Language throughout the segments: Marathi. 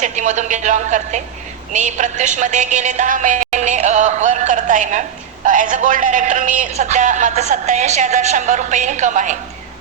सिटीमधून बिलॉंग करते. मी प्रत्युषमध्ये गेले 10 महिने वर्क करत आहे ma'am. As a gold director मी सध्या माझं 87,100 रुपये इन्कम आहे.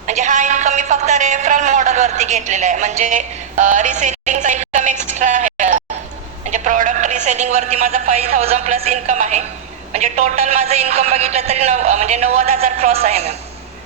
म्हणजे हा इन्कम मी फक्त रेफरल मॉडेलवरती घेतलेला आहे. म्हणजे रिसेलिंगचा इन्कम एक्स्ट्रा आहे. म्हणजे प्रॉडक्ट रिसेलिंगवरती माझा 5,000 प्लस इन्कम आहे. म्हणजे टोटल माझं इन्कम बघितलं तरी म्हणजे 90,000 क्रॉस आहे मॅम.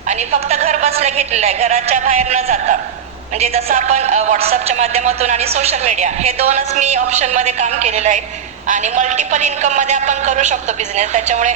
आणि फक्त घर बसल्या घेतलेलं आहे, घराच्या बाहेर न जाता. म्हणजे जसं आपण व्हॉट्सअपच्या माध्यमातून आणि सोशल मीडिया हे दोनच मी ऑप्शनमध्ये काम केलेलं आहे. आणि मल्टिपल इन्कममध्ये आपण करू शकतो बिझनेस. त्याच्यामुळे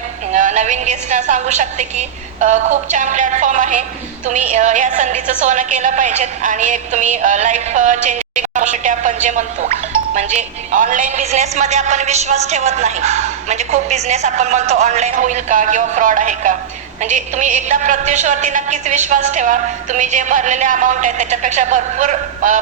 नवीन गेस्टना सांगू शकते की खूप छान प्लॅटफॉर्म आहे. तुम्ही या संधीचं सोनं केलं पाहिजेत. आणि एक तुम्ही लाईफ चेंजिंग ऑपॉर्च्युनिटी आपण जे म्हणतो, म्हणजे ऑनलाईन बिझनेसमध्ये आपण विश्वास ठेवत नाही. म्हणजे खूप बिझनेस आपण म्हणतो ऑनलाईन होईल का किंवा फ्रॉड आहे का. म्हणजे तुम्ही एकदा प्रत्युषवरती नक्कीच विश्वास ठेवा. तुम्ही जे भरलेले अमाऊंट आहे त्याच्यापेक्षा भरपूर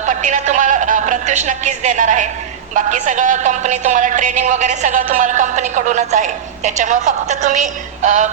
पट्टीनं तुम्हाला प्रत्युष नक्कीच देणार आहे. बाकी सगळं कंपनी तुम्हाला ट्रेनिंग वगैरे सगळं तुम्हाला कंपनीकडूनच आहे. त्याच्यामुळे फक्त तुम्ही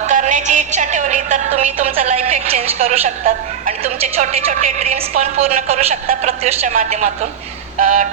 करण्याची इच्छा ठेवली तर तुम्ही तुमचं लाईफ एक चेंज करू शकतात. आणि तुमचे छोटे छोटे ड्रीम्स पण पूर्ण करू शकता प्रत्युषच्या माध्यमातून.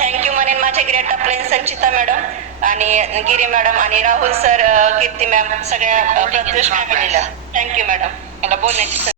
थँक्यू म्हणेन माझे ग्रेट अप्लायन्स संचिता मॅडम आणि गिरी मॅडम आणि राहुल सर, कीर्ती मॅम, सगळ्या प्रत्युष फॅमिलीला थँक्यू मॅडम मला बोलण्याची